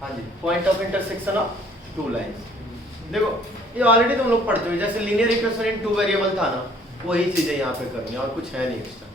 हाँ जी, point of intersection of two lines. देखो ये ऑलरेडी तुम लोग पढ़ चुके, जैसे linear equation in two variable था ना, वही चीजें यहाँ पे करनी है और कुछ है नहीं एक्स्ट्रा।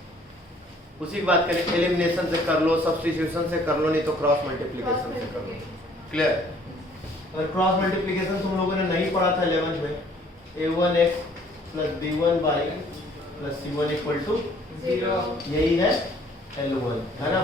उसी की बात करें, एलिमिनेशन से कर लो, सब्स्टिट्यूशन से कर लो, नहीं तो क्रॉस मल्टीप्लिकेशन से कर लो। क्लियर? अगर क्रॉस मल्टीप्लिकेशन तुम लोगों ने नहीं पढ़ा था 11th में, a1x plus b1y plus c1 equal to 0, यही है L1, है ना?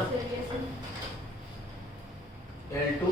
L2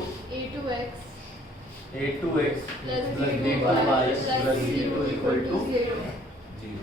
a2x plus b1y plus c2 equal to 0।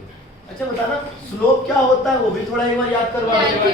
अच्छा बताना स्लोप क्या होता है, वो भी थोड़ा एक बार याद करवा दो।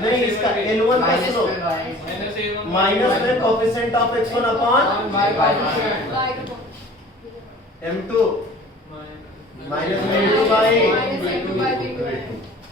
नहीं, इसका L1 का स्लोप माइनस में coefficient of x1 upon m2 minus में m2 बाई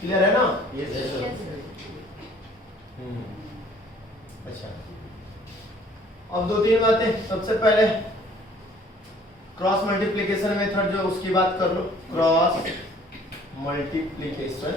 क्लियर है ना? अच्छा, अब दो तीन बातें। सबसे पहले क्रॉस मल्टीप्लिकेशन मेथड जो उसकी बात कर लो। क्रॉस मल्टीप्लिकेशन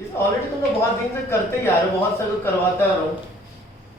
इस ऑलरेडी तुम लोग बहुत दिन से करते ही आ रहे हो, बहुत से लोग करवाते आ रहे हो।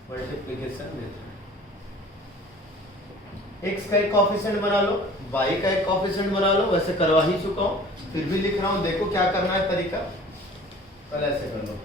मल्टीप्लिकेशन मेथड, x का एक कोएफिशिएंट बना लो, y का एक कोएफिशिएंट बना लो, वैसे करवा ही चुका हूं, फिर भी लिख रहा हूं, देखो क्या करना है तरीका। पहले ऐसे कर लो,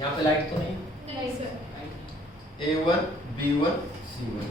यहाँ पे लाइट तो नहीं sir. a1 b1 c1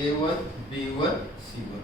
a1 b1 c1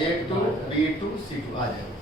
a2 b2 c2 आ जाओ।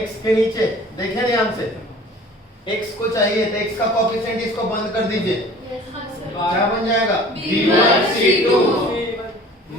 x के नीचे देखें ध्यान से, x को चाहिए तो x का कोएफिशिएंट इसको बंद कर दीजिए, क्या बन जाएगा? b1 c2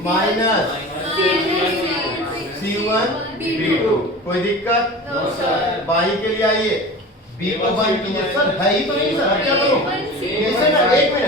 minus c1 b2। कोई दिक्कत? y के लिए आइए, b को बंद कीजिए। सर है ही तो नहीं सर, क्या करूं? कैसे ना, एक मिनट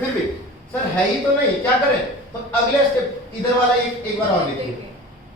फिर भी सर है ही तो नहीं, क्या करें? तो अगले स्टेप इधर वाला एक बार और लिखिए,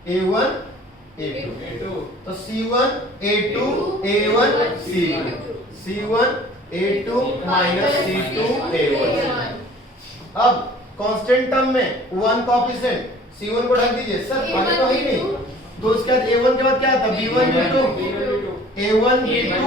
a1 a2 तो c1 a2 a1 c1 c1 a2 minus c2 a1। अब कांस्टेंट टर्म में 1 कोएफिशिएंट c1 को ढक दीजिए। सर पानी तो है ही नहीं, तो उसके बाद a1 के बाद क्या था? b1 b2 a1 b2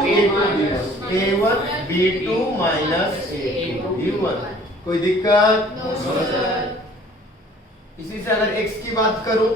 a1 b2 minus a2 b1। कोई दिक्कत? इसी से अगर x की बात करूं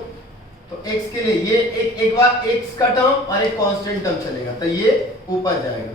तो x के लिए ये एक बार x का टर्म और एक कांस्टेंट टर्म चलेगा, तो ये ऊपर जाएगा,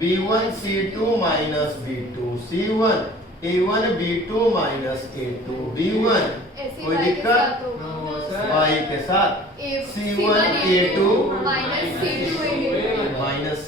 b1 c2 minus b2 c1 a1 b2 minus a2 b1। कोई दिक्कत? y के साथ c1 a2 minus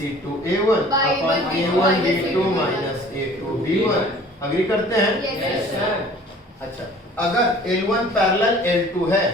c2 a1 अपन a1 b2 minus a2 b1। Agree करते हैं? अच्छा, अगर L1 पैरेलल L2 है,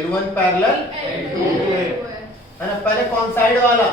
L1 पैरेलल L2 है ना? पहले कौन साइड वाला?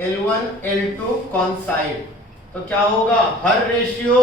L1 L2 कौन साइड, तो क्या होगा? हर रेशियो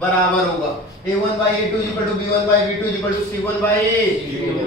बराबर होगा, a1 by a2 equal to b1 by b2 equal to c1 by c2।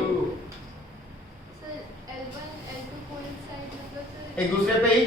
Sir L1 L2 coincide मतलब सर एक दूसरे पे ही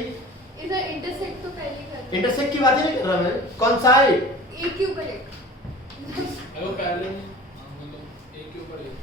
इधर इंटरसेक्ट तो पहले कर रहे हैं। इंटरसेक्ट की बात ही नहीं कर रहा मैं, कौन साइड? एक के ऊपर एक। हेलो पैरेलल, मतलब एक के ऊपर एक।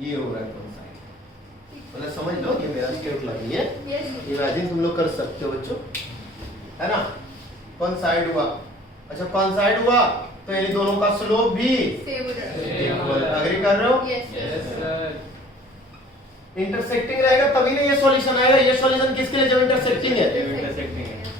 ये हो रहा है कौन साइड, मतलब समझ लो ये मेरा स्ट्रेट लाइन है, यस इमेजिन तुम लोग कर सकते हो बच्चों, है ना? कौन साइड हुआ? अच्छा कौन साइड हुआ तो यानी दोनों का स्लोप भी सेम हो रहा है। एग्री कर रहे हो? Yes sir. इंटरसेक्टिंग रहेगा तभी ना ये सॉल्यूशन आएगा। ये सॉल्यूशन किसके लिए? जब इंटरसेक्टिंग है।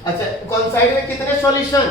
अच्छा कौन साइड में कितने सॉल्यूशन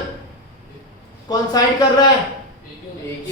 कौन साइड कर रहा है?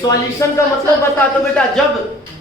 सॉल्यूशन का मतलब बता दो बेटा, जब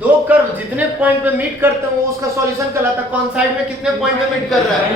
दो कर्व जितने पॉइंट पे मीट करते हैं वो उसका सॉल्यूशन कहलाता है। कौन साइड में कितने पॉइंट पे मीट कर रहा है?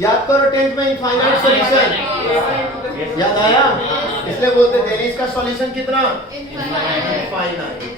याद करो 10th में इनफाइनाइट सॉल्यूशन, याद आया? इसलिए बोलते थे इसका सॉल्यूशन कितना? Infinite.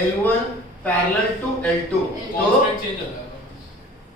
L1 parallel to L2 तो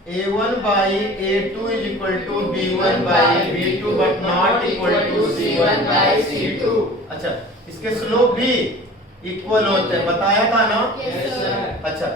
A1 by A2 is equal to B1 by B2 but not equal to C1 by C2। अच्छा इसके स्लोप भी इक्वल होते हैं, बताया था ना? Yes sir. अच्छा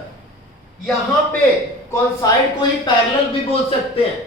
यहाँ पे कौन साइड को ही पैरेलल भी बोल सकते हैं,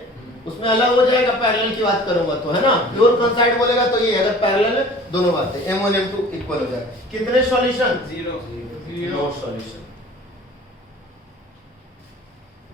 उसमें अलग हो जाएगा, पैरेलल की बात करूंगा तो, है ना। प्योर कंसाइड बोलेगा तो ये, अगर पैरेलल है दोनों बातें m1 m2 इक्वल हो जाएगा। कितने solution? 0 no solution.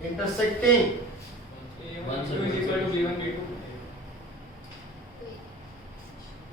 Intersecting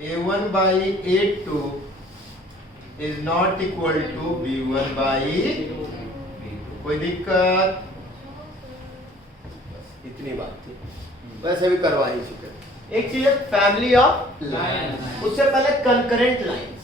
a1 by a2 is not equal to b1 by b2। कोई दिक्कत? इतनी बात थी, वैसे भी करवा ही चुके। एक चीज है फैमिली ऑफ लाइन, उससे पहले कंकरेंट लाइंस।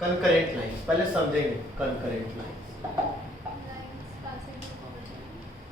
कंकरेंट लाइंस पहले समझेंगे। कंकरेंट लाइंस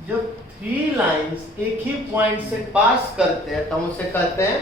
जब 3 लाइंस एक ही पॉइंट से पास करते हैं तो हम उसे कहते हैं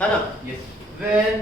है ना। When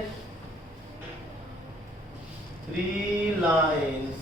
3 lines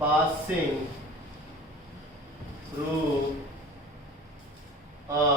passing through a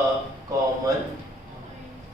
common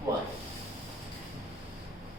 point,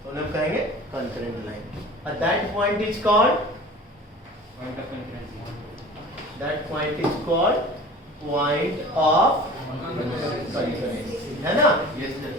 तो हम कहेंगे concurrent line। And that point is called point of concurrency। That point is called point of concurrency, है ना। Yes sir।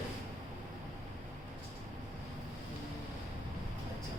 अच्छा,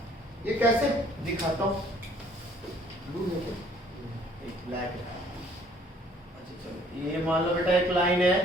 ये कैसे दिखाता हूँ? एक ब्लैक है। अच्छा चलो, ये मान लो बेटा एक लाइन है,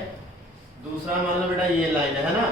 दूसरा मान लो बेटा ये लाइन है ना।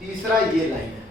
तीसरा ये लाइन है।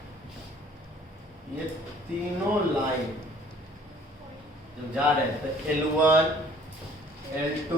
ये तीनों लाइन जब जा रहे हैं तो L1 L2,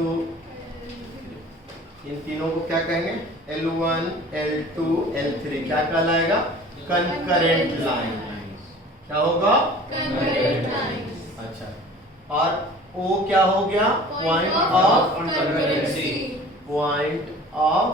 इन तीनों को क्या कहेंगे? L1 L2 L3 क्या कहलाएगा? Concurrent line. क्या होगा? Concurrent line. अच्छा, और O क्या हो गया? Point of concurrency. Point of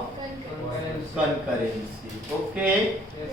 concurrency. Okay,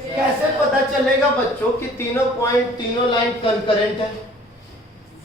कैसे पता चलेगा बच्चों कि तीनों पॉइंट तीनों लाइन कंकरेंट है?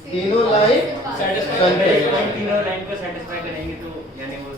तीनों लाइन कंकरेंट, तीनों लाइन को सेटिस्फाई करेंगे तो यानी वो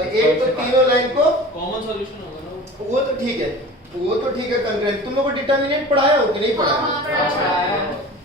एक तो तीनों लाइन को कॉमन सॉल्यूशन होगा ना। वो तो ठीक है, वो तो ठीक है कंकरेंट। तुम लोगों को डिटर्मिनेंट पढ़ाया हो कि नहीं पढ़ाया?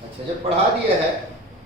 अच्छा, जब पढ़ा दिया है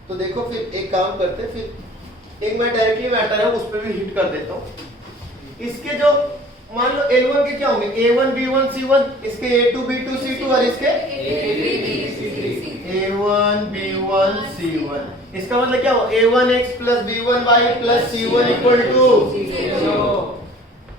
तो देखो फिर एक काम करते हैं, फिर एक मैं डायरेक्टली मैटर है उस पर भी हिट कर देता हूँ। इसके जो मान लो L1 के क्या होंगे? A1 B1 C1, इसके A2 B2 C2 और इसके A1 B1 C1। इसका मतलब क्या हो? A1x plus B1y plus C1 equal to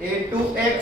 A2x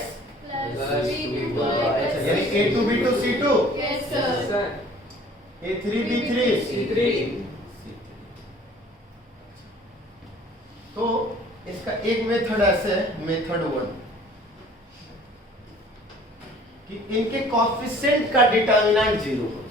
यानी A2 B2 C2, A3 B3 C3। तो इसका एक मेथड ऐसे है, मेथड 1, कि इनके कोएफिशिएंट का डिटर्मिनेंट 0 हो।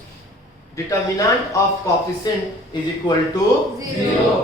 Determinant of coefficient is equal to 0।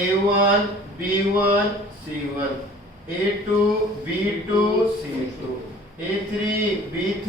A1 B1 C1, A2 B2 C2, A3 B3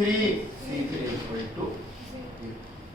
C3 equal to,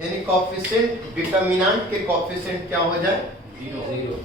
यानी कोएफिशिएंट डिटर्मिनेंट के कोएफिशिएंट क्या हो जाए? 0।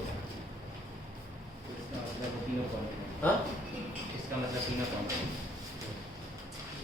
हाँ, इसका मतलब तीनों पॉइंट।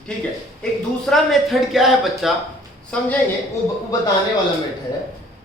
ठीक है। एक दूसरा मेथड क्या है बच्चा, समझेंगे, वो बताने वाला मेथड है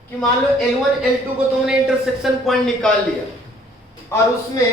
कि मान लो L1 L2 को तुमने इंटरसेक्शन पॉइंट निकाल लिया और उसमें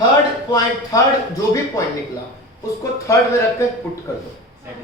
थर्ड जो भी पॉइंट निकला उसको थर्ड में रख के पुट कर दो।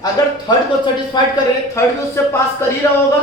अगर थर्ड को सेटिस्फाइड कर रहे हैं, थर्ड भी उससे पास कर ही रहा होगा,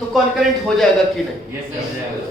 तो कॉन्करेंट हो जाएगा कि नहीं? यस हो जाएगा।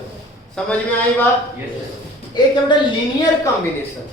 समझ में आई बात? यस। एक है बेटा लीनियर कॉम्बिनेशन।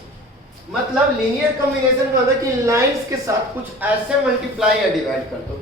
मतलब लीनियर कॉम्बिनेशन का मतलब कि लाइंस के साथ कुछ ऐसे मल्टीप्लाई या डिवाइड कर दो,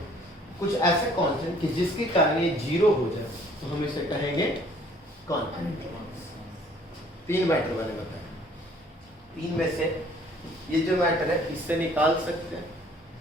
कुछ ऐसे कांस्टेंट कि जिसके कारण ये 0 हो जाए, तो हम इसे कहेंगे कॉन्करेंट। 3 मैटर मैंने बताया, 3 में से ये जो मैटर है इससे निकाल सकते हैं।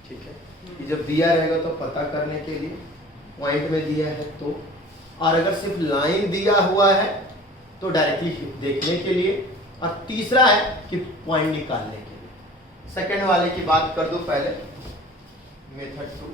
ठीक है, ये जब दिया रहेगा तो पता करने के लिए, पॉइंट में दिया है तो, और अगर सिर्फ लाइन दिया हुआ है तो डायरेक्टली देखने के लिए, और तीसरा है कि पॉइंट निकालने के लिए। सेकंड वाले की बात कर दो पहले, मेथड 2।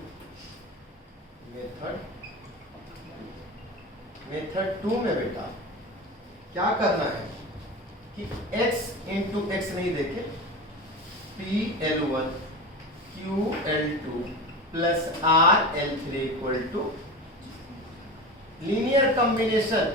मेथड 2 में बेटा क्या करना है कि x इंटू एक्स नहीं देखे, PL1 QL2 plus RL3 equal to linear combination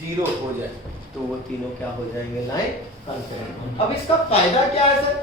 0 हो जाए। तो वो तीनों क्या हो जाएंगे, लाइन कंकरेंट। अब इसका फायदा क्या है सर,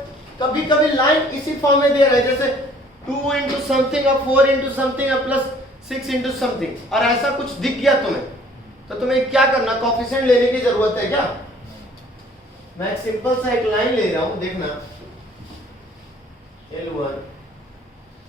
कभी कभी लाइन इसी फॉर्म में दे रहा है, जैसे 2 into समथिंग और 4 into समथिंग और प्लस 6 into समथिंग, और ऐसा कुछ दिख गया तुम्हें, तो तुम्हें क्या करना, कोएफिशिएंट लेने की जरूरत है क्या? मैं एक सिंपल सा एक लाइन ले रहा हूं, देखना L1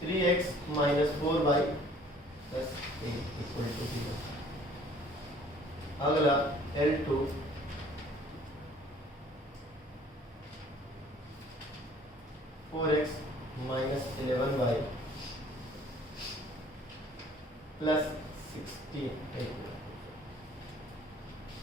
3x minus 4y plus 8 equal to 0। अगला L2 4x minus 11y plus 16।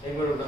एक मिनट रुकना,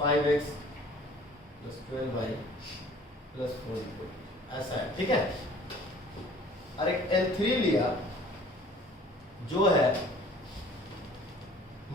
5x plus 12y plus 4 ऐसा है, ठीक है। और एक L3 लिया जो है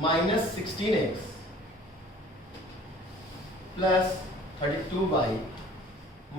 minus 16x plus 32y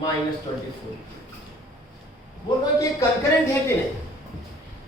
minus 24। बोल रहा कि ये कंकरेंट है कि नहीं,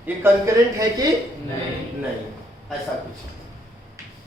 ये कंकरेंट है कि नहीं, ऐसा कुछ।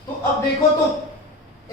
तो अब देखो तो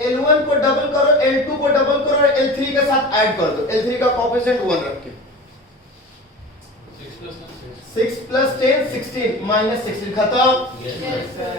L1 को डबल करो, L2 को डबल करो और L3 के साथ ऐड कर दो, L3 का कोएफिशिएंट 1 रख के 6 plus 10 16 minus 16 खत्म। Yes, sir.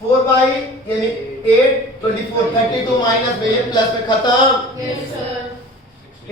4 by यानी 8 24 32 माइनस में ये प्लस में खत्म। Yes, sir.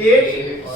8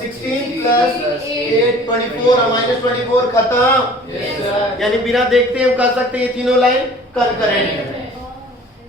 16 प्लस 8 24 और माइनस 24 खत्म। Yes, sir. यानी बिना देखते हम कह सकते हैं ये तीनों लाइन कंकरेंट है।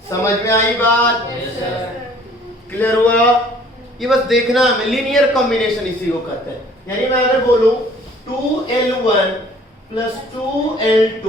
समझ में आई बात? Yes, sir. क्लियर हुआ? ये बस देखना हमें, लीनियर कॉम्बिनेशन इसी को कहते हैं। यानी मैं अगर बोलूं 2L1 plus 2L2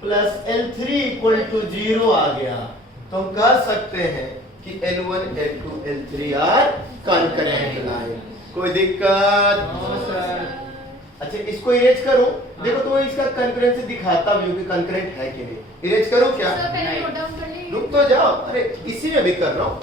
plus L3 equal to 0 आ गया, तो हम कह सकते हैं कि L1 L2 L3 are concurrent line. कोई दिक्कत? अच्छा इसको इरेज करूं, देखो तो इसका कंकरेंसी दिखाता भी हूं कि कंकरेंट है कि नहीं। इरेज करूं क्या? सर पहले नोट डाउन कर लीजिए। रुक तो जाओ, अरे इसी में भी कर रहा हूं,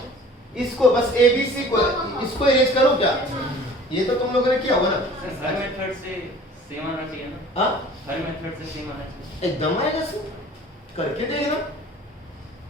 इसको बस ABC को इसको इरेज करूं क्या? ये तो तुम लोगों ने किया होगा ना। हर मेथड से सेम आना चाहिए ना? हाँ हर मेथड से सेम आना चाहिए। एकदम आएगा सर, करके देखना।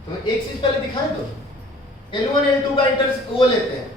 तो एक चीज पहले दिखाएं तो L1 L2 का इंटर वो लेते हैं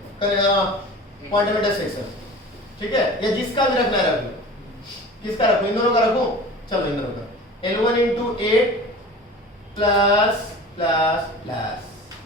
क्वांटम इंटरसेक्शन, ठीक है, या जिसका भी रखना है रख लो। किसका रखूं? इन दोनों का रखूं? चलो इन दोनों का। L1 into 8 plus plus plus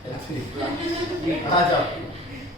L3 आ जाओ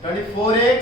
24x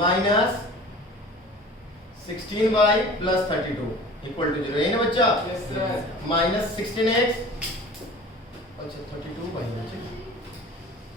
minus 16y plus 32 equal to 0। यही ना बच्चा? Yes, sir. माइनस 16x, अच्छा 32 भाई बच्चे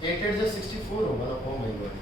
8 8 जो 64 होगा ना। ओ माय गॉड,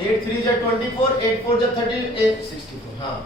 8 3 जो 24 8 4 जो 38 64। हाँ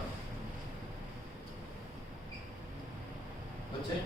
बच्चे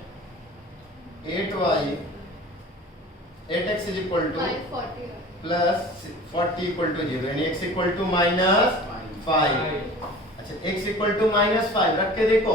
8y 8x is equal to 540 plus 40 equal to 0, यानी x इक्वल टू माइनस 5। अच्छा x इक्वल टू माइनस 5 रख के देखो,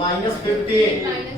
minus 15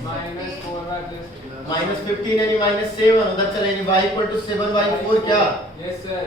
minus 4y plus minus 15 यानी माइनस 7 उधर चले, यानी y इक्वल टू 7y4 क्या? Yes sir.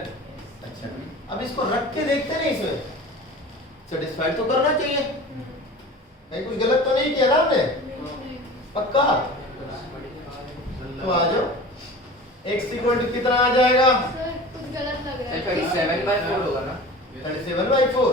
अच्छा अब इसको रख के देखते हैं, इसमें सेटिस्फाइड तो करना चाहिए, नहीं कुछ गलत तो नहीं किया ना हमने? पक्का? तो आ जाओ, x इक्वल टू कितना आ जाएगा? सर कुछ गलत लग रहा है। 37/4 होगा ना? 37/4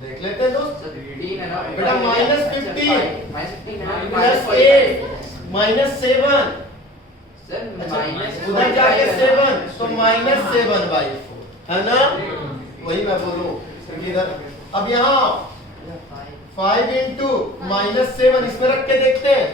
देख लेते हैं दोस्त। बेटा माइनस 15 प्लस 8 माइनस 7, उधर जाके 7 तो माइनस 7/4 है ना? वही मैं बोलूं इधर। अब यहाँ 5 इंटू माइनस 7 इसमें रख के देखते हैं,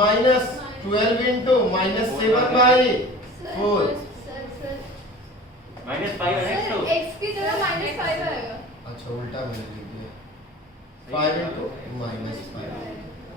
माइनस 12 इंटू माइनस 7/4। -5 है सर तो x की जगह -5 आएगा। अच्छा उल्टा मैंने लिख दिया, 5 इंटू माइनस 5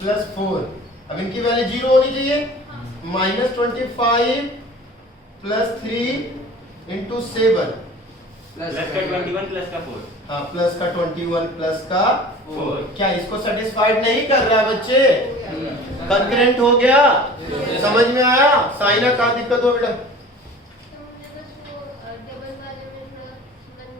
प्लस 4। अब इनकी वैल्यू 0 होनी चाहिए। माइनस 25 प्लस 3 इंटू 7 प्लस का 21 प्लस का 4। हाँ प्लस का 21 प्लस का 4। क्या इसको सेटिस्फाइड नहीं कर रहा है बच्चे? कंकरेंट हो गया? समझ में आया? साइना कहाँ दिक्कत हो बेटा?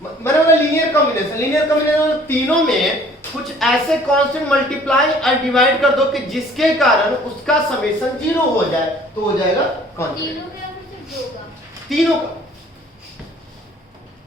मैंने बोला लीनियर कॉम्बिनेशन तीनों में कुछ ऐसे कांस्टेंट मल्टीप्लाई और डिवाइड कर दो कि जिसके कारण उसका समेशन 0 हो जाए, तो हो जाएगा कॉन्क्रीट। तीनों का या फिर सिर्फ दो का? तीनों का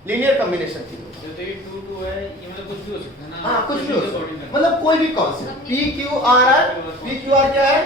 लीनियर कॉम्बिनेशन तीनों का। जैसे कि 2 2 है, ये मतलब कुछ भी हो सकता है ना। हाँ कुछ भी हो सकता है, मतलब मतलब कोई भी कांस्टेंट। पी क्यू आर है, पी क्यू आर क्या है?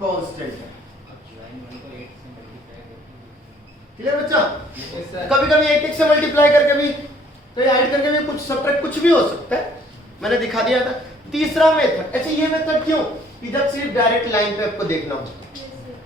कांस्टेंट है। क्लियर बच्चा? कभी कभी एक एक से मल्टीप्लाई करके भी, तो ये ऐड करके भी कुछ सब्ट्रैक्ट कुछ भी हो सकता है, मैंने दिखा दिया था। तीसरा मेथड, अच्छा ये मेथड क्यों कि जब सिर्फ डायरेक्ट लाइन पे आपको देखना हो,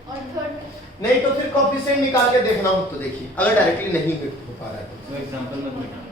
और थर्ड नहीं तो फिर कोएफिशिएंट निकाल के देखना हो तो देखिए, अगर डायरेक्टली नहीं हो पा रहा है तो। एग्जांपल में मिटाना।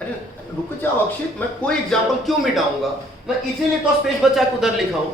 अरे रुको जाओ अक्षित, मैं कोई एग्जांपल क्यों मिटाऊंगा, मैं इसीलिए तो स्पेस बचा के उधर लिखा हूं,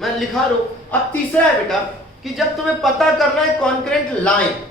मैं लिखा रहा हूं। अब तीसरा है बेटा कि जब तुम्हें पता करना है कॉन्करेंट लाइन,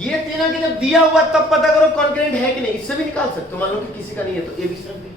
ये तीनों के जब दिया हुआ तब पता करो कॉन्करेंट है कि नहीं, इससे भी निकाल सकते हो। मान लो कि किसी का नहीं है तो ए बी सी रख दे।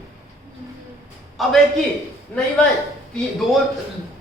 अब एक ही नहीं भाई,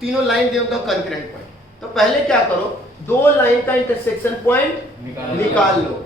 तीनों लाइन दे उनका कॉन्करेंट पॉइंट, तो पहले क्या करो, दो लाइन का इंटरसेक्शन पॉइंट निकाल लो,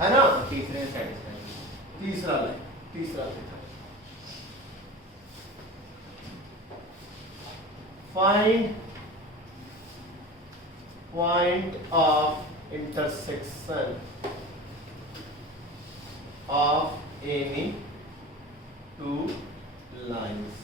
है ना। तीसरे सेटिस्फाई, तीसरा लाइन, तीसरा line find point of intersection of any two lines,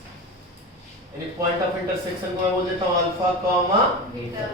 यानी पॉइंट ऑफ इंटरसेक्शन को मैं बोल देता हूं अल्फा कॉमा बीटा।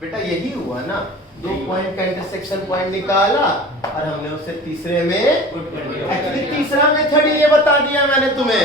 बेटा यही हुआ ना, दो पॉइंट का इंटरसेक्शन पॉइंट निकाला और हमने उसे तीसरे में पुट कर दिया। एक्चुअली तीसरा मेथड ये बता दिया मैंने तुम्हें,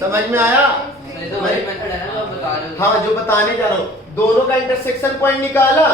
समझ में आया? तो वही मेथड है ना जो बता रहे हो। हाँ जो बताने जा रहा हूँ, दोनों का इंटरसेक्शन पॉइंट निकाला,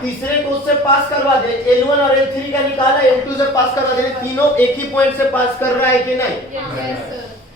तीसरे को उससे पास करवा दे, L1 और L3 का निकाला, L2 से पास करवा दे, तीनों एक ही पॉइंट से पास कर रहा है कि नहीं,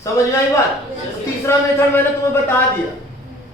समझ में आई बात? तीसरा मेथड मैंने तुम्हें बता दिया।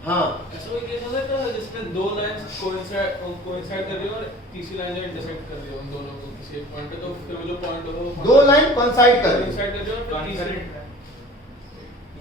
हाँ ऐसा कोई केस हो सकता है जिसमें दो लाइंस कोइंसाइड कर रही हो और तीसरी लाइन जो इंटरसेक्ट कर रही हो उन दोनों को किसी एक पॉइंट पे, तो फिर वो जो पॉइंट होगा वो दो लाइन कॉन्साइड कर रही कोइंसाइड कर रही हो और फिर तीसरी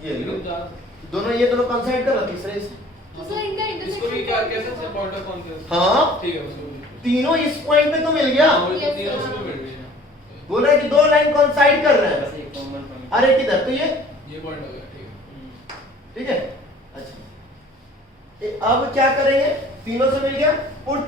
ये लो, लेकिन दोनों ये दोनों कॉन्साइड कर रहा, तीसरे से दूसरा इनका इसको भी क्या इंटरसेक्शन कैसे से पॉइंट ऑफ कॉन्फ्रेंस। हाँ ठीक है उसको भी। तीनों इस पॉइंट पे तो मिल गया, हाँ, वही तो तीनों उसको मिल गई ना। बोल रहा है कि दो लाइन कॉन्साइड कर रहे बस हैं, एक कॉमन पॉइंट। अरे किधर, तो ये पॉइंट हो गया, ठीक है। ठीक है। अच्छा अब क्या करेंगे, तीनों से मिल गया, put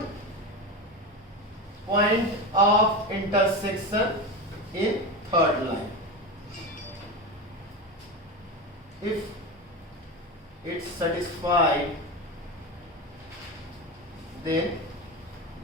point of intersection in third line, if it's satisfied then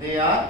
they are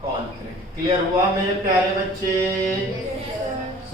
concurrent। Clear हुआ मेरे प्यारे बच्चे?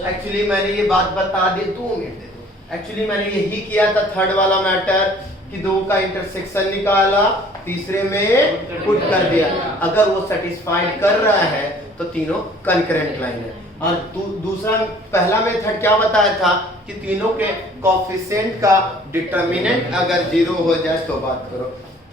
एक्चुअली मैंने ये बात बता दी, 2 मिनट दे दो। एक्चुअली मैंने यही किया था थर्ड वाला मैटर कि दो का इंटरसेक्शन निकाला, तीसरे में पुट कर दिया, अगर वो सेटिस्फाइड कर रहा है तो तीनों कंकरेंट लाइन है। और दूसरा पहला मेथड क्या बताया था कि तीनों के कोएफिशिएंट का डिटरमिनेंट अगर 0 हो जाए तो बात करो।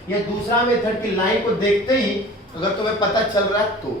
ये दूसरा मेथड की लाइन को देखते ही अगर तुम्हें पता चल रहा है तो,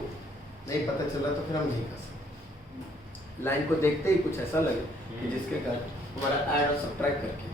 नहीं पता चल रहा तो फिर हम नहीं कर सकते। लाइन को देखते ही कुछ ऐसा लगे कि जिसके कारण हमारा ऐड और सब्ट्रैक्ट करके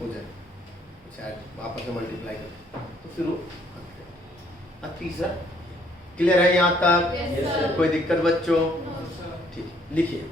हो जाए, कुछ ऐड आपस में मल्टीप्लाई करके, तो फिर वो अब तीसरा क्लियर है यहाँ तक? Yes, कोई दिक्कत बच्चों? ठीक, लिखिए।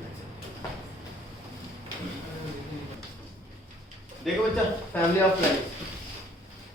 देखो बच्चा, फैमिली ऑफ लाइन्स,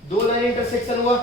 दो लाइन इंटरसेक्शन हुआ,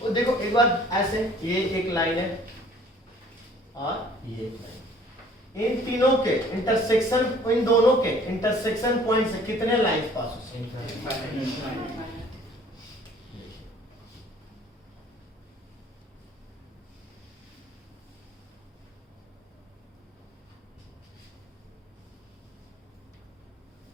वो देखो एक बार ऐसे, ये एक लाइन है और ये एक लाइन, इन तीनों के इंटरसेक्शन, इन दोनों के इंटरसेक्शन पॉइंट से कितने लाइन पास हो सकते?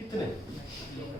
कितने?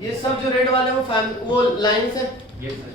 ये सब जो रेड वाले वो लाइंस है,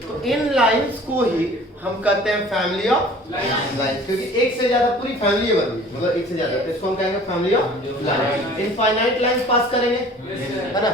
तो इन लाइंस को ही हम कहते हैं फैमिली ऑफ लाइंस, क्योंकि एक से ज्यादा पूरी फैमिली है बनी, मतलब एक से ज्यादा, तो इसको हम कहेंगे family of lines. Infinite lines pass करेंगे, है ना?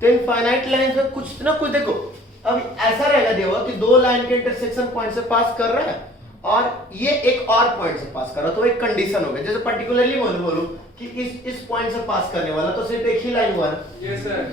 तो इनफाइनाइट लाइंस में कुछ ना कुछ देखो, अब ऐसा रहेगा देखो कि दो लाइन के इंटरसेक्शन पॉइंट से पास कर रहा है और ये एक और पॉइंट से पास कर रहा, तो एक कंडीशन हो गया। जैसे पर्टिकुलरली बोलूं कि इस पॉइंट से पास करने वाला तो सिर्फ एक ही लाइन हुआ ना। Yes sir.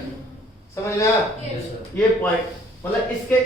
समझ में आया? Yes. ये पॉइंट मतलब इसके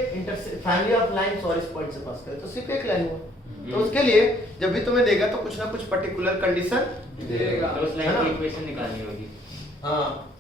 फैमिली ऑफ लाइंस और इस पॉइंट से पास करे तो सिर्फ एक लाइन हुआ। तो उसके लिए जब भी तुम्हें देगा तो कुछ ना कुछ पर्टिकुलर कंडीशन देगा। तो उस लाइन की इक्वेशन निकालनी होगी। हाँ,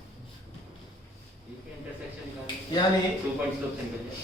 इसके इंटरसेक्शन निकालनी यानी 2 पॉइंट्स लोग निकल जाए।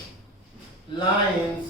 lines,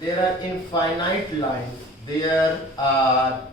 there are infinite lines, there are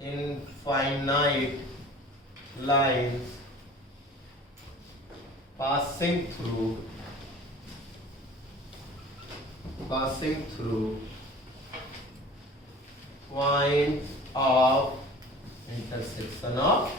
infinite lines passing through points of intersection of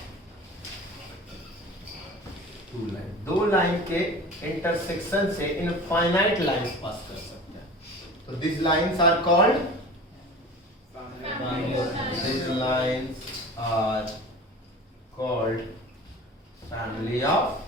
two line, दो लाइन के इंटरसेक्शन से इनफाइनाइट लाइंस पास कर सकते हैं। तो this lines are called, these lines are called family of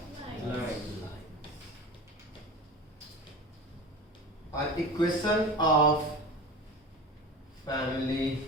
lines. Or equation of family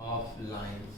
of lines.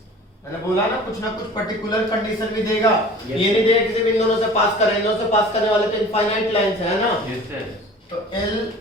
मैंने बोला ना कुछ पर्टिकुलर कंडीशन भी देगा। ये नहीं देगा किसी भी इन दोनों से पास कर रहे हैं, इन दोनों से पास करने वाले तो इनफाइनाइट लाइंस है ना। Yes sir. तो L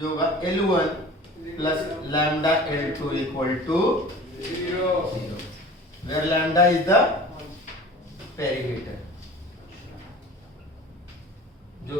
जो होगा L1 plus lambda L2 equal to 0, where lambda is the perimeter, जो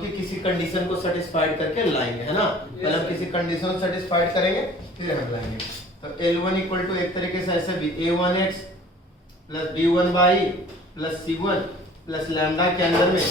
कि किसी कंडीशन को सेटिस्फाइड करके लाएंगे, है ना। पहले हम किसी कंडीशन को सेटिस्फाइड करेंगे फिर हम लाएंगे। तो L1 इक्वल टू एक तरीके से ऐसे भी A1x plus B1y plus C1 plus lambda के अंदर में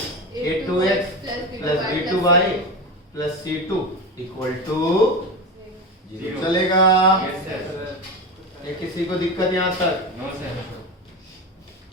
A2x plus B2y plus C2 equal to 0 चलेगा। Yes sir. ये किसी को दिक्कत यहाँ तक? No sir.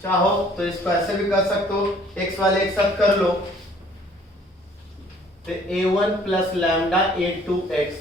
चाहो तो इसको ऐसे भी कर सकते हो, x वाले एक साथ कर लो तो A1 plus lambda A2x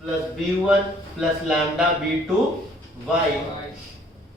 plus B1 plus lambda B2y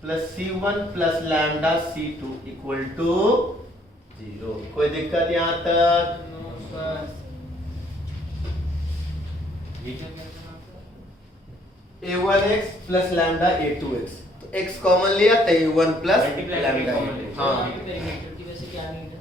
plus C1 plus lambda C2 equal to 0। कोई दिक्कत यहाँ तक? No sir. ये क्या करना है? A1x प्लस लैम्डा A2x, तो x कॉमन लिया तो A1 plus Multiply lambda. common लिया। हाँ पेरीमीटर की वैसे क्या नीड है?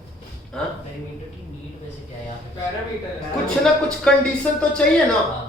हाँ, पेरीमीटर की नीड वैसे क्या है यहाँ पे? पैरामीटर है। कुछ ना कुछ कंडीशन तो चाहिए ना, हाँ।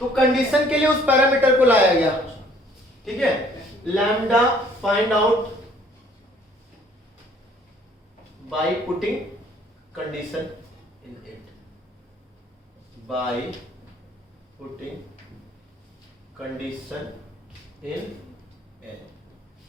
तो कंडीशन के लिए उस पैरामीटर को लाया गया। ठीक है, lambda find out by putting condition in it, by putting condition in L.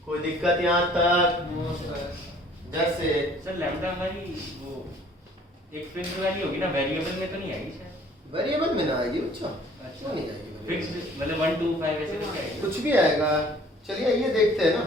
कोई दिक्कत यहां तक? No sir. जैसे सर लैम्डा हमारी वो एक्सपेंसिव वाली होगी ना, वेरिएबल में तो नहीं आएगी सर? वेरिएबल में ना आएगी बच्चा, क्यों नहीं आएगी? फिक्स मतलब 1 2 5 ऐसे कुछ आएगा? कुछ भी आएगा। चलिए आइए देखते हैं ना,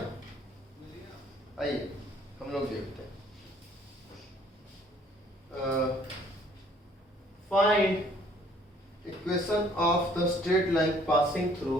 आइए हम लोग देखते हैं। Find equation of the straight line passing through,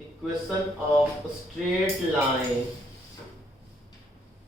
equation of straight line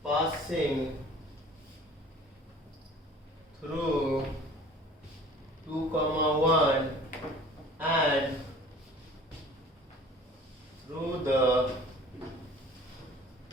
passing through 2, 1 and through the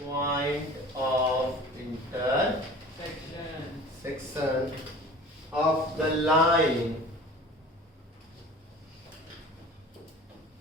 point of intersection of the line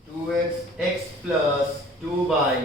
2x x plus 2y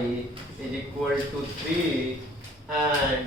is equal to 3 and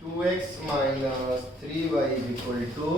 2x minus 3y is equal to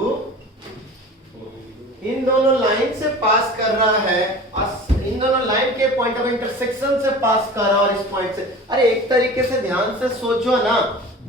4। इन दोनों line से पास कर रहा है और इन दोनों line के point of intersection से पास कर रहा है और इस पॉइंट से। अरे एक तरीके से ध्यान से सोचो ना,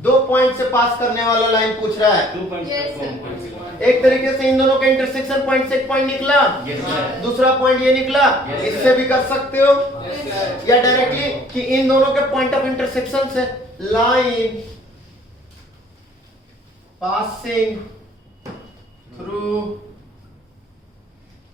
दो पॉइंट से पास करने वाला लाइन पूछ रहा है। 2 पॉइंट्स Yes, का sir. पॉइंट। एक तरीके से इन दोनों के इंटरसेक्शन पॉइंट से एक पॉइंट निकला, यस सर। दूसरा पॉइंट ये निकला। Yes, इससे sir. भी कर सकते हो यस सर। या डायरेक्टली कि इन दोनों के पॉइंट ऑफ इंटरसेक्शन से line passing through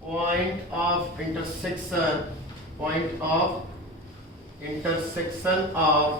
point of intersection of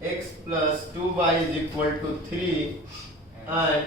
x plus 2y is equal to 3 and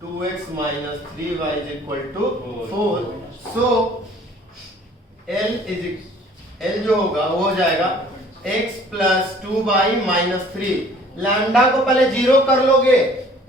2x minus 3y is equal to 4. So L जो होगा वो हो जाएगा x plus 2y minus 3. Lambda को पहले 0 कर लोगे,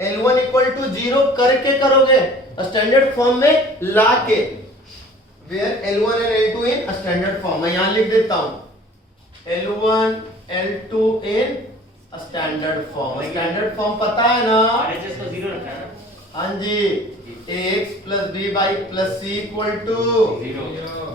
L1 equal to 0 करके करोगे स्टैंडर्ड फॉर्म में लाके, where L1 and L2 in standard form. मैं यहां लिख देता हूं L1 L2 in standard form. Standard form पता है ना? RHS को 0 रखना है ना? हाँ जी. ax plus by plus c equal to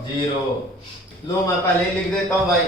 0. लो मैं पहले ही लिख देता हूं भाई.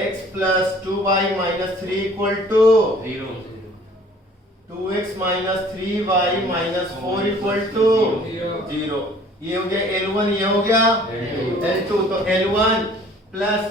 x plus 2y minus 3 equal to 0. 2x minus 3y minus 4 equal to 0. ये हो गया L1, ये हो गया L2. तो L1 plus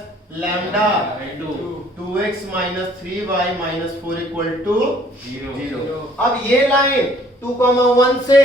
lambda L2 2x minus 3y minus 4 equal to 0. अब ये लाइन 2,1 से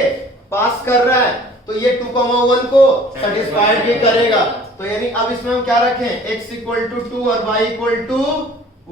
पास कर रहा है तो ये 2,1 को सेटिस्फाइड भी करेगा. तो यानी अब इसमें हम क्या रखें, x इक्वल टू 2 और y इक्वल टू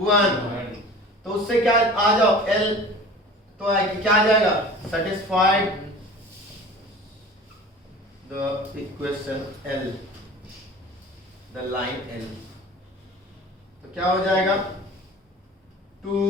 1. तो उससे क्या आ जाओ L, तो क्या आ जाएगा, satisfied the equation L, the line L. तो क्या हो जाएगा 2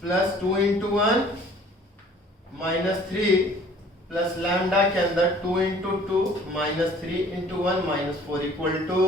plus 2 into 1 minus 3 plus lambda के अंदर 2 into 2 minus 3 into 1 minus 4 equal to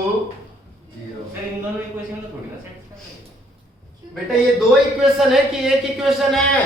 0. Sir इन दोनों इक्वेशन में थोड़ी ना सेटिस्फाई बेटा ये दो इक्वेशन है कि एक इक्वेशन है?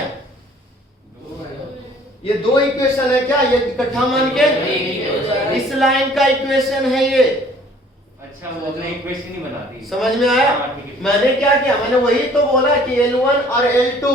ये दो इक्वेशन है क्या? ये इकट्ठा मान के इस लाइन का इक्वेशन है ये. अच्छा वो अपने इक्वेशन ही बना दी. समझ में आया? मैंने क्या किया, मैंने वही तो बोला कि L1 और L2,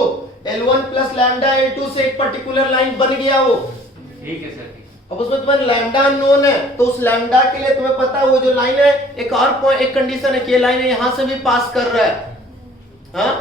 L1 plus lambda L2 से एक पर्टिकुलर लाइन बन गया वो. ठीक है सर. अब उसमें तुम्हारा लैम्डा अननोन है तो उस लैम्डा के लिए तुम्हें पता है वो जो लाइन है एक और पॉइंट, एक कंडीशन है कि ये लाइन यहां से भी पास कर रहा है. हाँ,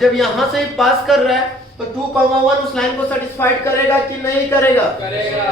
जब यहां से भी पास कर रहा है तो 2,1 उस लाइन को सेटिस्फाइड करेगा कि नहीं करेगा? करेगा.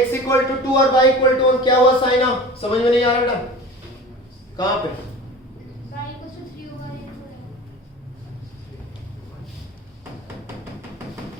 x इक्वल टू 2 और y इक्वल टू 1 क्या हुआ साइन ऑफ? समझ में नहीं आ रहा बेटा? कहां पे? y equals to 3 होगा ये थोड़ा.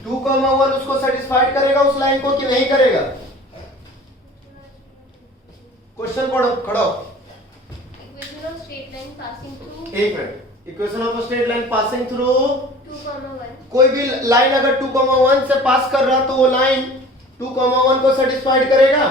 2,1 उसको सेटिस्फाइड करेगा उस लाइन को कि नहीं करेगा? क्वेश्चन पढ़ो, खड़ो. Equation of straight line passing through एक minute. Equation of straight line passing through 2,1. कोई भी लाइन अगर 2,1 से पास कर रहा तो वो लाइन 2,1 को सेटिस्फाइड करेगा.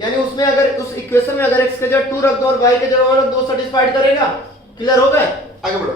यानी उसमें अगर उस इक्वेशन में अगर x के जगह 2 रख दो और y के जगह 1 रख दो सेटिस्फाइड करेगा. क्लियर हो गए? आगे बढ़ो.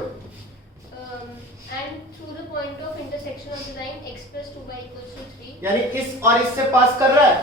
And through the point of intersection of the line x plus 2y equals to 3. यानी इस और इससे पास कर रहा है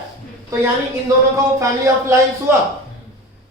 तो यानी इन दोनों का वो फैमिली ऑफ लाइंस हुआ.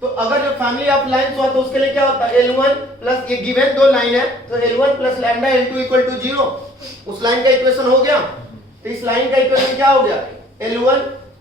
तो अगर जो फैमिली ऑफ लाइंस हुआ तो उसके लिए क्या होता है, L1 प्लस ये गिवन दो लाइन है तो L1 plus lambda L2 equal to 0. उस लाइन का इक्वेशन हो गया. तो इस लाइन का इक्वेशन क्या हो गया, L1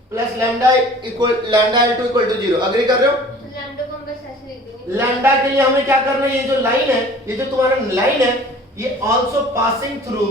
plus lambda L2 equal to 0. Agree कर रहे हो? तो लैम्डा को हम बस ऐसे लिख देंगे. लैम्डा के लिए हमें क्या करना है, ये जो लाइन है, ये जो तुम्हारा लाइन है, ये आल्सो पासिंग थ्रू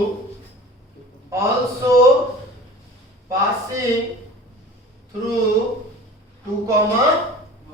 2,1.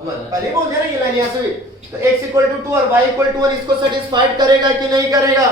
पहले बोल दिया ना ये लाइन यहाँ से भी. तो x इक्वल टू 2 और y इक्वल टू 1 इसको सेटिस्फाइड करेगा कि नहीं करेगा?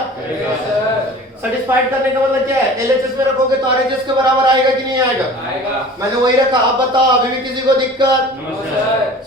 सेटिस्फाइड करने का मतलब क्या है, LHS में रखोगे तो RHS के बराबर आएगा कि नहीं आएगा? आएगा. मैंने वही रखा. आप बताओ अभी भी किसी को दिक्कत?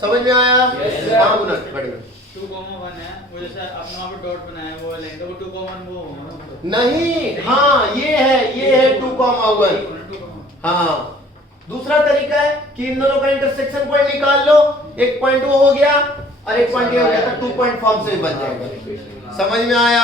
समझ में आया? हाँ बोला. 2,1 है वो जैसे आपने वहां पे डॉट बनाया वो लाइन तो वो 2,1 वो होगा ना. नहीं, हाँ ये है 2,1. हाँ, दूसरा तरीका है कि इन दोनों का इंटरसेक्शन पॉइंट निकाल लो. एक पॉइंट वो हो गया और एक पॉइंट ये हो गया तो 2 पॉइंट फॉर्म से भी बन जाएगा. समझ में आया?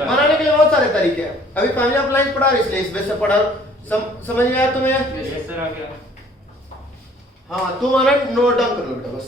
बनाने के लिए बहुत सारे तरीके हैं. अभी फैमिली ऑफ लाइंस पढ़ा इसलिए इस बेस से पढ़ा. समझ में आया तुम्हें? यस सर आ गया. हाँ तुम आना नोट डाउन कर लो बेटा, बस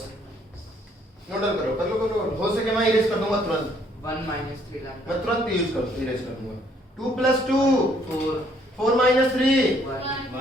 नोट डाउन करो. कर लो. हो सके मैं इरेज कर दूंगा तुरंत. 1 minus 3 lambda. मैं तुरंत यूज कर इरेज कर दूंगा. 2 प्लस 2 4 माइनस 3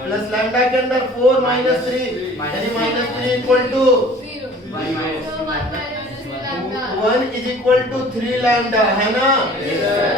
प्लस लैम्डा के अंदर 4 माइनस 3 यानी minus 3 equal to 0. 1 minus So 1 minus 3 lambda. 1 is equal to 3 lambda है ना.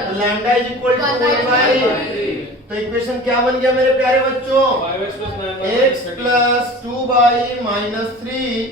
तो लैम्डा इज इक्वल टू 1/3. तो इक्वेशन क्या बन गया मेरे प्यारे बच्चों? 5x plus 9 x plus 2y minus 3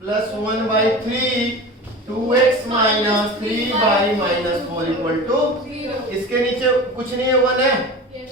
plus 1/3 2x minus 3y minus 4 equal to 0. इसके नीचे कुछ नहीं है, 1 है,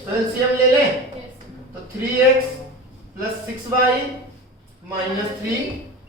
तो एलसीएम ले लें। तो 3x plus 6y minus 3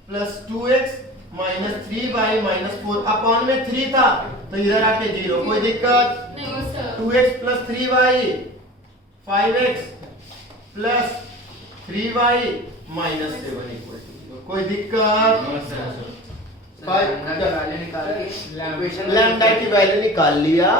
plus 2x minus 3y minus 4 upon में 3 था तो इधर आके 0, कोई दिक्कत? 2x plus 3y 5x plus 3y minus 7 equal to 0, कोई दिक्कत? लैम्डा की वैल्यू निकाल लिया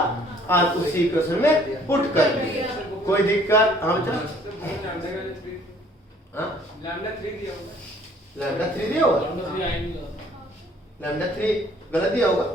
और उसी इक्वेशन में पुट कर दिया, कोई दिक्कत? हाँ बेटा, लैम्डा 3 दिया होगा, लैम्डा 3 दिया होगा, लैम्डा 3 गलत दिया होगा,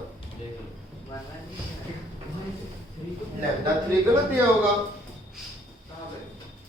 लैम्डा 3 गलत दिया होगा।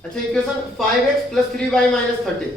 अच्छा equation 5x plus 3y minus 30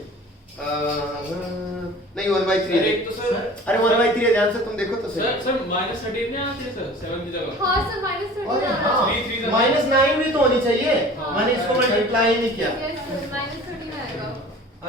नहीं 1/3 अरे एक तो सर, अरे 1/3 है, ध्यान से तुम देखो तो सही। सर माइनस 13 नहीं आती है सर 7 की जगह। हाँ सर माइनस 13 अरे आ रहा हाँ, है। 3 माइनस 9 भी तो होनी चाहिए, मैंने इसको मल्टीप्लाई ही नहीं किया। यस सर माइनस 13 आएगा।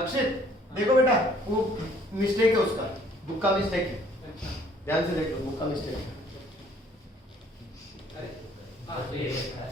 अक्षित देखो बेटा, वो मिस्टेक है उसका, बुक का मिस्टेक है, ध्यान से देख लो, बुक का मिस्टेक है,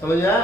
समझ आया?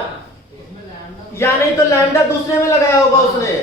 या नहीं तो लैम्डा दूसरे में लगाया होगा उसने,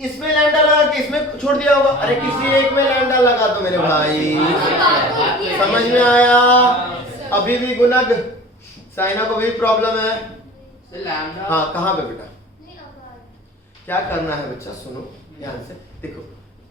इसमें लैम्डा लगा के इसमें छोड़ दिया होगा। अरे किसी एक में लैम्डा लगा दो मेरे भाई, समझ में आया? अभी भी गुणक साइना को भी प्रॉब्लम है। हाँ कहाँ पे बेटा, क्या करना है बच्चा, सुनो ध्यान से देखो,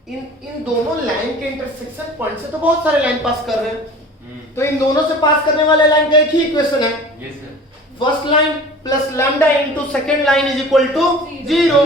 इन दोनों लाइन के इंटरसेक्शन पॉइंट से तो बहुत सारे लाइन पास कर रहे हैं, तो इन दोनों से पास करने वाले लाइन का एक ही इक्वेशन है, first line plus lambda into second line is equal to 0।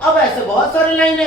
अब ऐसे बहुत सारे लाइन है,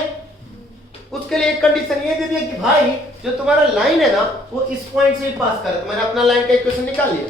उसके लिए एक कंडीशन ये दे दिया कि भाई जो तुम्हारा लाइन है ना वो इस पॉइंट से ही पास कर रहा है, मैंने अपना लाइन का इक्वेशन निकाल लिया।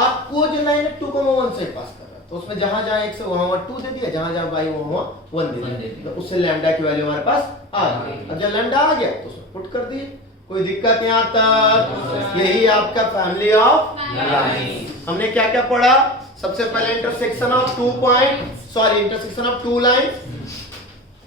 आपको जो लाइन है 2,1 से पास कर रहा है, तो उसमें जहां जहां x है वहां 2 दे दिया, जहां जहां y वहां 1 दे दिया, तो उससे लैम्डा की वैल्यू हमारे पास आ गई। अब जब लैम्डा आ गया तो उसमें पुट कर दिए, कोई दिक्कत यहाँ तक? यही आपका फैमिली ऑफ लाइन। हमने क्या क्या पढ़ा? सबसे पहले intersection of intersection of two line,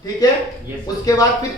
ठीक है? उसके बाद फिर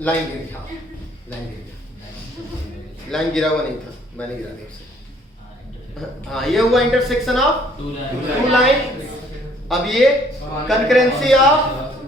लाइन गिर गया, लाइन गिरा हुआ नहीं था, मैंने गिरा दिया उसे। हाँ ये हुआ इंटरसेक्शन ऑफ टू लाइन। अब ये कंकरेंसी ऑफ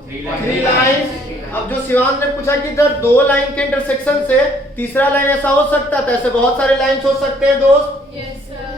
3 लाइन। अब जो शिवांश ने पूछा कि इधर 2 लाइन के इंटरसेक्शन से तीसरा लाइन ऐसा हो सकता है, तो ऐसे बहुत सारे लाइंस हो सकते हैं दोस्त, यस सर।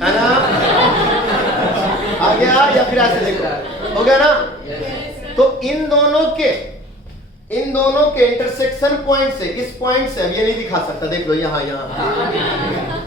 है ना? आ गया? या फिर ऐसे देखो, हो गया ना? तो इन दोनों के इंटरसेक्शन पॉइंट से, इस पॉइंट से, अब ये नहीं दिखा सकता, देख लो यहाँ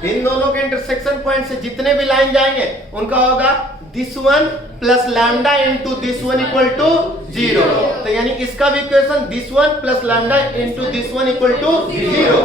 इन दोनों के इंटरसेक्शन पॉइंट से जितने भी लाइन जाएंगे उनका होगा this one plus lambda into this one equal to 0। तो यानी इसका भी equation this one plus lambda into this one equal to 0।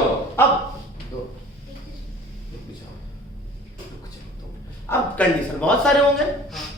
अब कंडीशन बहुत सारे होंगे,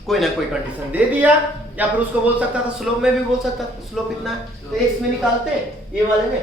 कोई ना कोई कंडीशन दे दिया, या फिर उसको बोल सकता था स्लोप में भी बोल सकता था, स्लोप इतना है तो x में निकालते, ये वाले में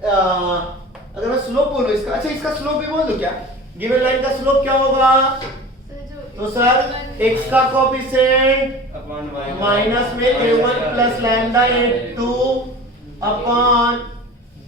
अगर मैं स्लोप बोलूं इसका, अच्छा इसका स्लोप भी बोल दूं क्या? गिवन लाइन का स्लोप क्या होगा? तो सर x का कोएफिशिएंट माइनस में a1 plus lambda a2 upon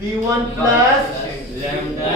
b1 plus lambda.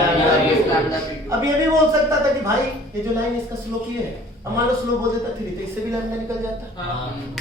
अब ये भी बोल सकता था कि भाई ये जो लाइन इसका स्लोप ये है, अब मान लो स्लोप बोल देता 3 तो इससे भी लैम्डा निकल जाता,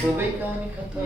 हो गई कहानी खत्म।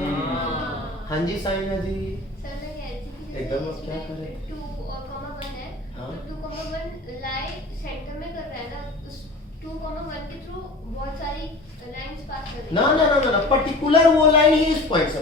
हाँ जी साइना जी सर मैं कह रही थी कि एकदम जैसे क्या इसमें करें? 2,1 है, हाँ। तो 2,1 लाइन सेंटर में कर रहा है ना, उस 2,1 के थ्रू बहुत सारी लाइंस पास कर रही है। ना ना ना ना पर्टिकुलर वो लाइन ही इस पॉइंट से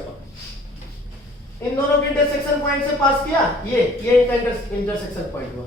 इन दोनों के इंटरसेक्शन पॉइंट से पास किया, ये इंटरसेक्शन पॉइंट हुआ।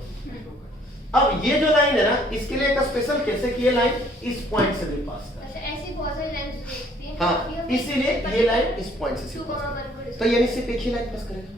अब ये जो लाइन है ना, इसके लिए एक स्पेशल केस है कि ये लाइन इस पॉइंट से भी पास कर, अच्छा ऐसी बहुत सारी लाइंस देखती हैं। हाँ इसीलिए ये लाइन इस पॉइंट से सिर्फ पास करेगा, तो यानी सिर्फ एक ही लाइन पास करेगा।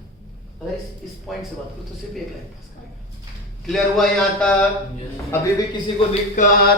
अगर इस पॉइंट से बात करो तो सिर्फ एक लाइन पास करेगा। क्लियर हुआ यहाँ तक? अभी भी किसी को दिक्कत?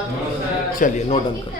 चलिए नोट डाउन करो।